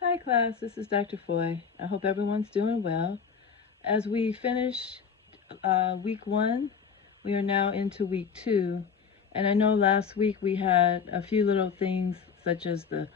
Hi class, this is Dr. Foy. I hope everyone's doing well. As we finish week 1, we are now into week 2. And I know last week we had a few little things such as the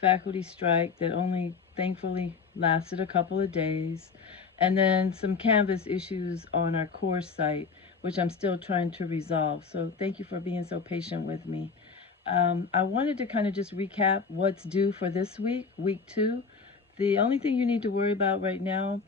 faculty strike that only thankfully lasted a couple of days. And then some Canvas issues on our course site, which I'm still trying to resolve. So thank you for being so patient with me. I wanted to kind of just recap what's due for this week, week 2. The only thing you need to worry about right now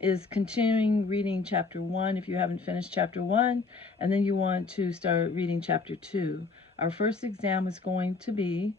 is continuing reading chapter 1 if you haven't finished chapter 1, and then you want to start reading chapter 2. Our first exam is going to be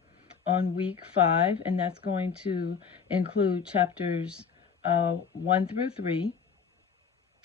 on week 5, and that's going to include chapters 1 through 3.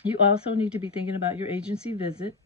You also need to be thinking about your agency visit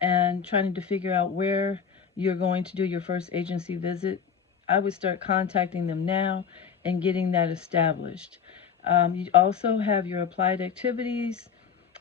and trying to figure out where you're going to do your first agency visit. I would start contacting them now and getting that established. You also have your applied activities,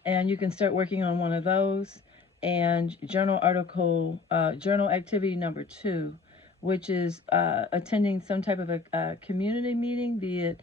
and you can start working on one of those. And journal activity number 2, which is attending some type of a community meeting, be it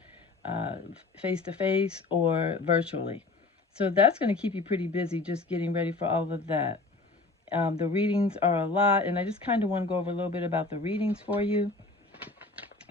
face to face or virtually. So that's going to keep you pretty busy just getting ready for all of that. The readings are a lot, and I just kind of want to go over a little bit about the readings for you.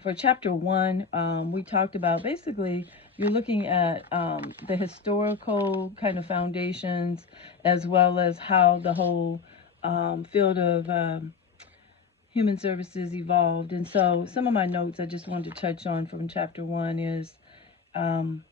For chapter 1, we talked about basically you're looking at the historical kind of foundations as well as how the whole field of human services evolved. And so some of my notes I just wanted to touch on from chapter 1 is um,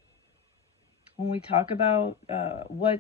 when we talk about what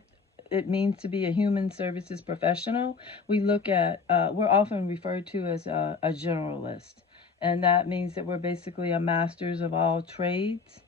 it means to be a human services professional, we look at, we're often referred to as a generalist. And that means that we're basically a masters of all trades.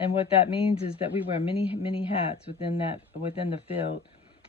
And what that means is that we wear many, many hats within the field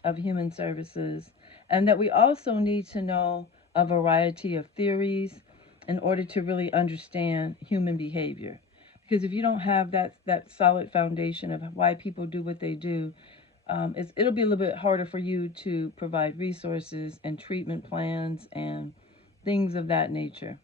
of human services. And that we also need to know a variety of theories in order to really understand human behavior. Because if you don't have that solid foundation of why people do what they do, it'll be a little bit harder for you to provide resources and treatment plans and things of that nature.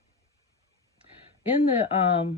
In the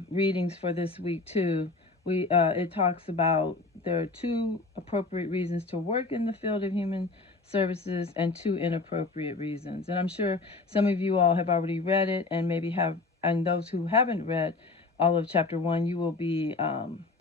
readings for this week too, we it talks about there are 2 appropriate reasons to work in the field of human services and 2 inappropriate reasons. And I'm sure some of you all have already read it, and maybe have, and those who haven't read all of chapter 1, you will be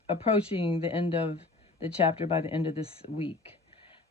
approaching the end of the chapter by the end of this week.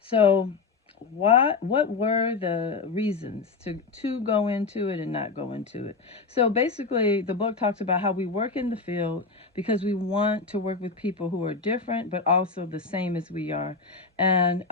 So what were the reasons to go into it and not go into it? So basically the book talks about how we work in the field because we want to work with people who are different but also the same as we are. And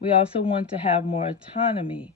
we also want to have more autonomy,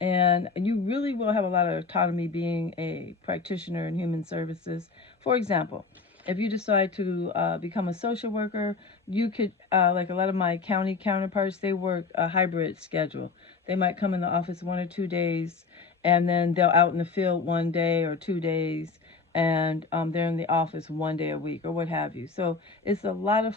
and you really will have a lot of autonomy being a practitioner in human services. For example, if you decide to become a social worker, you could, like a lot of my county counterparts, they work a hybrid schedule. They might come in the office 1 or 2 days, and then they're out in the field 1 day or 2 days, and they're in the office 1 day a week or what have you. So it's a lot of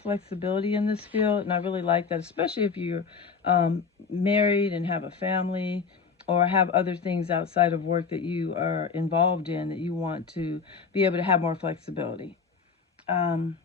flexibility in this field, and I really like that, especially if you're married and have a family or have other things outside of work that you are involved in that you want to be able to have more flexibility. Um,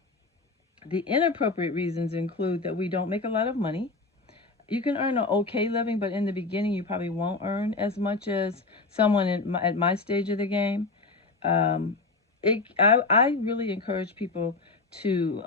the inappropriate reasons include that we don't make a lot of money. You can earn an okay living, but in the beginning, you probably won't earn as much as someone at my stage of the game. Um, I really encourage people to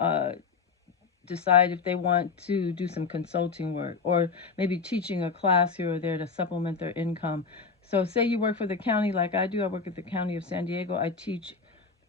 decide if they want to do some consulting work or maybe teaching a class here or there to supplement their income. So, say you work for the county like I do, I work at the County of San Diego, I teach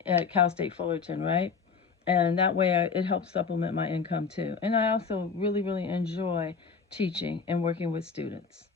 at Cal State Fullerton, right? And that way it helps supplement my income too. And I also really, really enjoy teaching and working with students.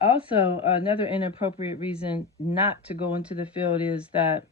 Also, another inappropriate reason not to go into the field is that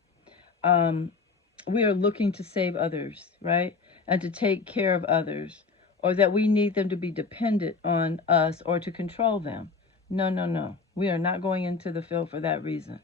um, we are looking to save others, right? And to take care of others, or that we need them to be dependent on us or to control them. No, no, no. We are not going into the field for that reason.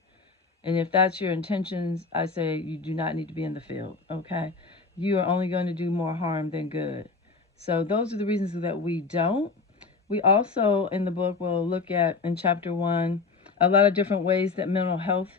And if that's your intentions, I say you do not need to be in the field, okay? You are only going to do more harm than good. So those are the reasons that we don't. We also, in the book, will look at, in chapter 1, a lot of different ways that mental health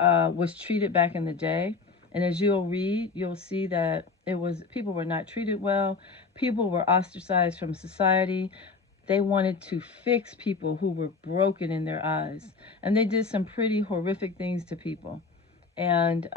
was treated back in the day. And as you'll read, you'll see that people were not treated well, people were ostracized from society. They wanted to fix people who were broken in their eyes, and they did some pretty horrific things to people. And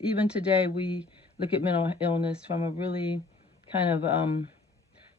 even today, we look at mental illness from a really kind of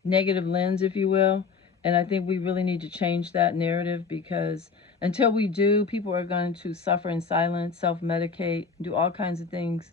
negative lens, if you will. And I think we really need to change that narrative, because until we do, people are going to suffer in silence, self medicate, do all kinds of things.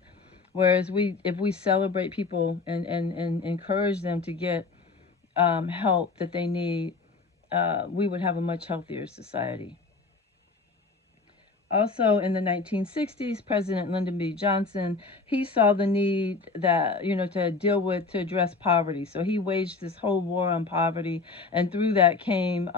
Whereas if we celebrate people and encourage them to get help that they need, we would have a much healthier society. Also, in the 1960s, President Lyndon B. Johnson, he saw the need that, to address poverty. So he waged this whole war on poverty, and through that came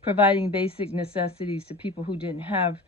providing basic necessities to people who didn't have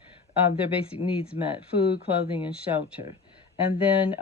their basic needs met: food, clothing, and shelter. And then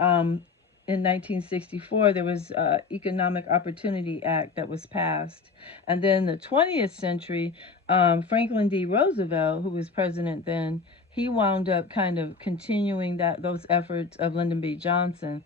in 1964, there was Economic Opportunity Act that was passed. And then the 20th century, Franklin D. Roosevelt, who was president then, he wound up kind of continuing those efforts of Lyndon B. Johnson,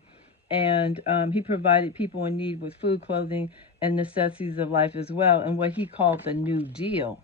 and he provided people in need with food, clothing, and necessities of life as well, and what he called the New Deal.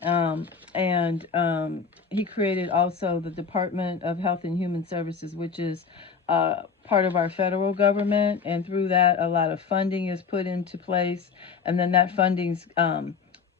And he created also the Department of Health and Human Services, which is part of our federal government, and through that, a lot of funding is put into place, and then that funding's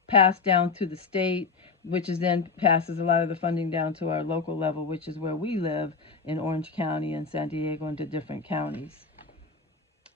passed down to the state, which is then passes a lot of the funding down to our local level, which is where we live in Orange County and San Diego, and to different counties.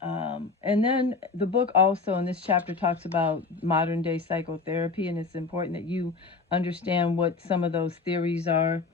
And then the book also in this chapter talks about modern day psychotherapy, and it's important that you understand what some of those theories are.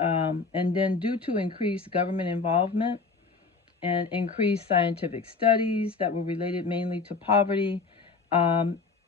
And then, due to increased government involvement and increased scientific studies that were related mainly to poverty,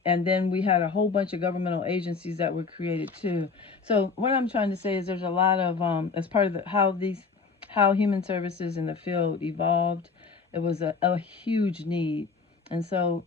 and then we had a whole bunch of governmental agencies that were created too. So what I'm trying to say is there's a lot of as part of how human services in the field evolved. It was a huge need, and so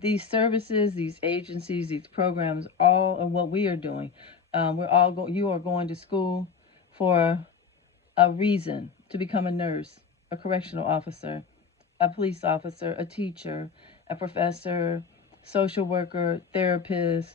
these services, these agencies, these programs, all of what we are doing, you are going to school for a reason: to become a nurse, a correctional officer, a police officer, a teacher, a professor, social worker, therapist,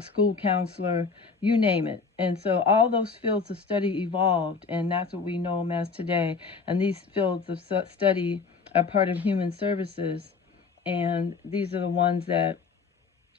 school counselor, you name it. And so all those fields of study evolved, and that's what we know them as today. And these fields of study are part of human services, and these are the ones that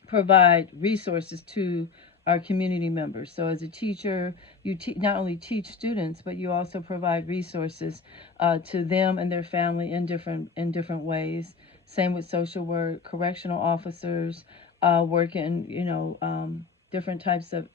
provide resources to our community members. So as a teacher, you not only teach students, but you also provide resources to them and their family in different ways. Same with social work, correctional officers work in different types of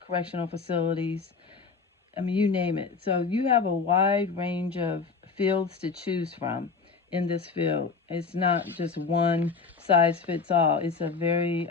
correctional facilities. I mean, you name it. So you have a wide range of fields to choose from in this field. It's not just one size fits all. It's a very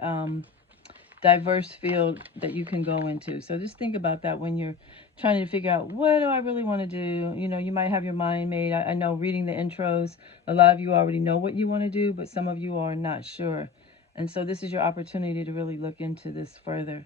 diverse field that you can go into. So just think about that when you're trying to figure out, what do I really want to do? You might have your mind made. I know reading the intros, a lot of you already know what you want to do, but some of you are not sure. And so this is your opportunity to really look into this further.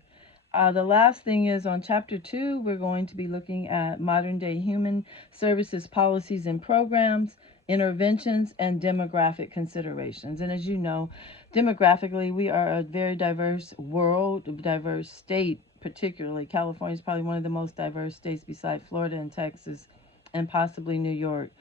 The last thing is on chapter 2, we're going to be looking at modern day human services policies and programs, interventions, and demographic considerations. And as you know, demographically, we are a very diverse world, a diverse state, particularly. California is probably one of the most diverse states beside Florida and Texas and possibly New York.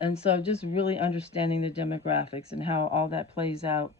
And so just really understanding the demographics and how all that plays out.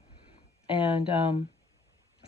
And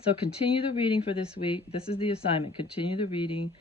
so continue the reading for this week. This is the assignment. Continue the reading.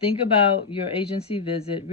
Think about your agency visit.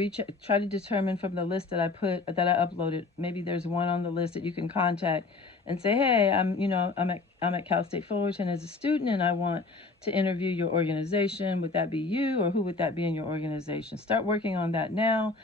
Try to determine from the list that I uploaded. Maybe there's one on the list that you can contact and say, "Hey, I'm at Cal State Fullerton as a student, and I want to interview your organization. Would that be you, or who would that be in your organization?" Start working on that now.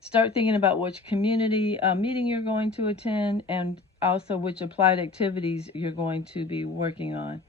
Start thinking about which community meeting you're going to attend, and also which applied activities you're going to be working on.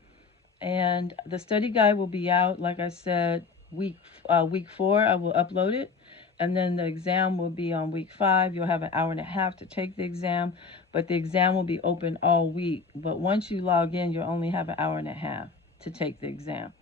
And the study guide will be out, like I said, week 4. I will upload it, and then the exam will be on week 5. You'll have an hour and a half to take the exam, but the exam will be open all week. But once you log in, you'll only have an hour and a half to take the exam.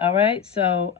All right, so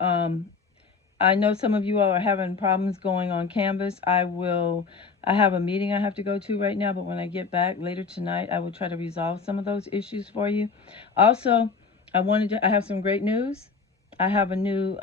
I know some of you all are having problems going on Canvas. I will I have a meeting I have to go to right now, but when I get back later tonight, I will try to resolve some of those issues for you. Also, I have some great news. I have a new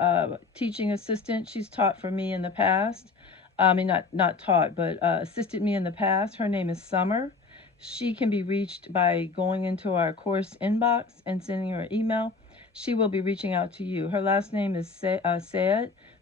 teaching assistant. She's taught for me in the past. I mean, not taught, but assisted me in the past. Her name is Summer. She can be reached by going into our course inbox and sending her an email. She will be reaching out to you. Her last name is Said,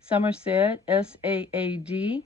Summer Said, Saad.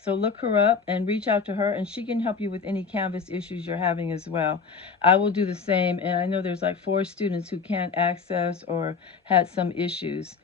So look her up and reach out to her, and she can help you with any Canvas issues you're having as well. I will do the same, and I know there's like 4 students who can't access or had some issues.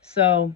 So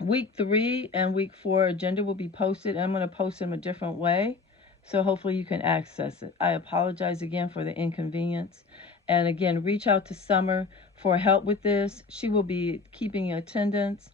week 3 and week 4 agenda will be posted, and I'm going to post them a different way. So hopefully you can access it. I apologize again for the inconvenience. And again, reach out to Summer for help with this. She will be keeping attendance,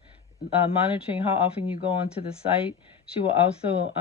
monitoring how often you go onto the site. She will also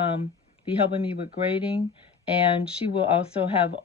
be helping me with grading, and she will also have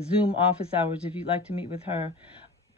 Zoom office hours if you'd like to meet with her.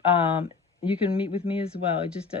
Um, you can meet with me as well. It just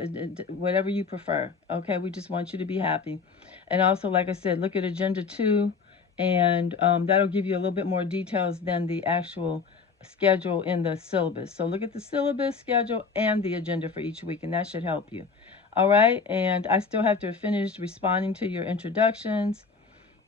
whatever you prefer. Okay, we just want you to be happy. And also, like I said, look at Agenda 2, and that'll give you a little bit more details than the actual schedule in the syllabus. So look at the syllabus schedule and the agenda for each week, and that should help you. All right, and I still have to finish responding to your introductions.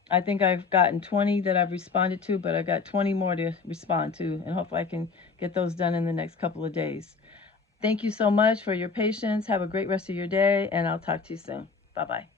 I think I've gotten 20 that I've responded to, but I got 20 more to respond to, and hopefully I can get those done in the next couple of days. Thank you so much for your patience. Have a great rest of your day, and I'll talk to you soon. Bye-bye.